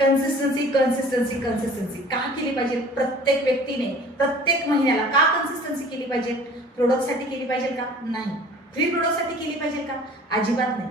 Consistency consistency consistency का केली पाहिजे? प्रत्येक व्यक्तीने प्रत्येक महिन्याला का कन्सिस्टन्सी केली पाहिजे? प्रोडक्टसाठी केली पाहिजे का? नाही. फ्री प्रोडक्टसाठी केली पाहिजे का? अजिबात नाही.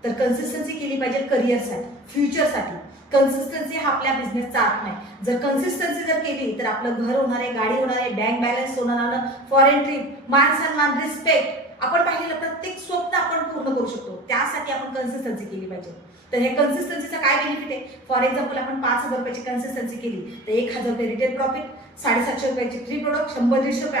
तर कन्सिस्टन्सी केली पाहिजे करिअरसाठी, फ्युचरसाठी. कन्सिस्टन्सी हा आपल्या बिझनेसचा आत्मा आहे. जर कन्सिस्टन्सी जर केली तर आपलं घर होणार आहे, गाडी होणार आहे, बँक बॅलन्स होणार आहे, फॉरेन ट्रिप, मान सन्मान, रिस्पेक्ट, आपण पाहिलेलं प्रत्येक स्वप्न आपण पूर्ण करू शकतो. त्यासाठी आपण कन्सिस्टन्सी केली पाहिजे. तर हे कन्सिस्टन्सीचा काय बेनिफिट आहे? फॉर एक्झाम्पल आपण 5,000 रुपयाची कन्सिस्टन्सी केली तर 1,000 रुपये रिटेल प्रॉफिट, 750 रुपयाची फ्री प्रोडक्ट, 100-150 रुपये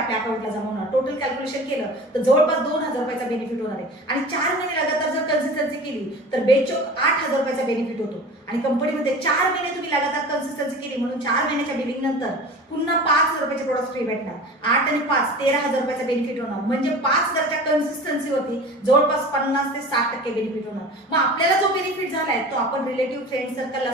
आपल्या अकाउंटला जमा होणार. टोटल कॅल्क्युलेशन केलं तर जवळपास 2,000 रुपयाचा बेनिफिट होणार आहे. आणि 4 महिने लगातार जर कन्सिस्टन्सी केली तर बेचोक 8,000 रुपयाचा बेनिफिट होतो. आणि कंपनीमध्ये 4 महिने तुम्ही लगातार कन्सिस्टन्सी केली म्हणून 4 महिन्याच्या बिलिंग नंतर पुन्हा 5,000 रुपयाचे प्रोडक्ट फ्री भेटणार. 8 आणि 5 13,000 रुपयाचा बेनिफिट होणार. म्हणजे 5,000च्या कन्सिस्टन्सीवरती जवळपास 50 ते 60% बेनिफिट होणार. मग आपल्याला जो बेनिफिट झालाय तो आपण रिलेटिव्ह फ्रेंड सर्कलला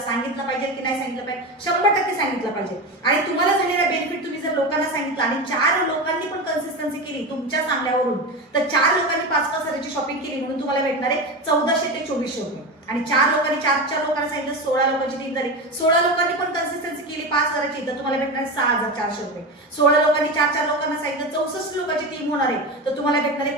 सांगितलं पाहिजे की नाही सांगितलं पाहिजे? 100% सांगितलं पाहिजे. आणि तुम्हाला झालेला बेनिफिट तुम्ही जर लोकांना सांगितलं आणि 4 लोकांनी पण कन्सिस्टन्सी केली तुमच्या सांगण्यावरून, तर 4 लोकांनी 5-5 हजाराची शॉपिंग केली म्हणून तुम्हाला भेटणार आहे 1,400 ते 2,400 रुपये. आणि 4 लोकांनी 4 लोकांना सांगितलं 16 लोकांची टीम झाली. 16 लोकांनी पण कन्सिस्टन्सी केली 5 हजाराची तर तुम्हाला भेटणार 6,400 रुपये. 16 लोकांनी 4 लोकांना सांगितलं 64 लोकांची टीम होणार आहे तर तुम्हाला भेटणार आहे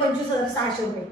25,600 रुपये.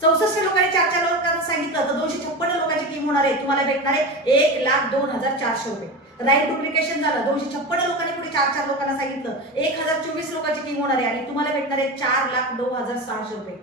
64 लोकांनी 4 लोकांना सांगितलं तर 256 लोकांची टीम होणार आहे, तुम्हाला भेटणार आहे 1,02,400 रुपये. राईट डुप्लिकेशन झालं. 256 लोकांनी पुढे 4 लोकांना सांगितलं 1,024 लोकांची टीम होणार आहे आणि तुम्हाला भेटणार आहे 4,09,600 रुपये.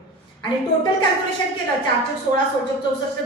आणि टोटल कॅल्क्युलेशन केलं 4 16 64 256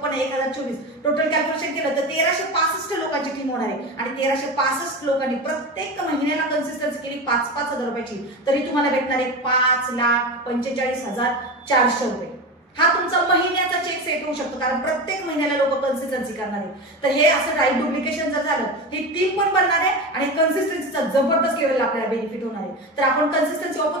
1,024 टोटल कॅल्क्युलेशन केलं तर 1,365 लोकांची टीम होणार आहे. आणि 1,365 लोकांनी प्रत्येक महिन्याला कन्सिस्टन्सी केली 5-5 हजार रुपयाची तरी तुम्हाला भेटणार आहे 5,45,400 रुपये. हा तुमचा महिन्याचा चेक सेट होऊ शकतो कारण प्रत्येक महिन्याला लोक कन्सिस्टन्सी करणार आहे. तर हे असं राईट डुप्लिकेशन जर झालं ही टीम पण बनणार आहे आणि कन्सिस्टन्सीचा जबरदस्त लेवलला आपल्याला बेनिफिट होणार आहे. तर आपण कन्सिस्टन्सी वापर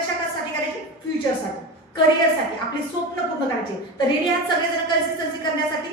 कशासाठी करायची? फ्युचरसाठी, करिअरसाठी, आपले स्वप्न पूर्ण करायचे. तर रेडी आहात सगळेजण कन्सिस्टन्सी करण्यासाठी?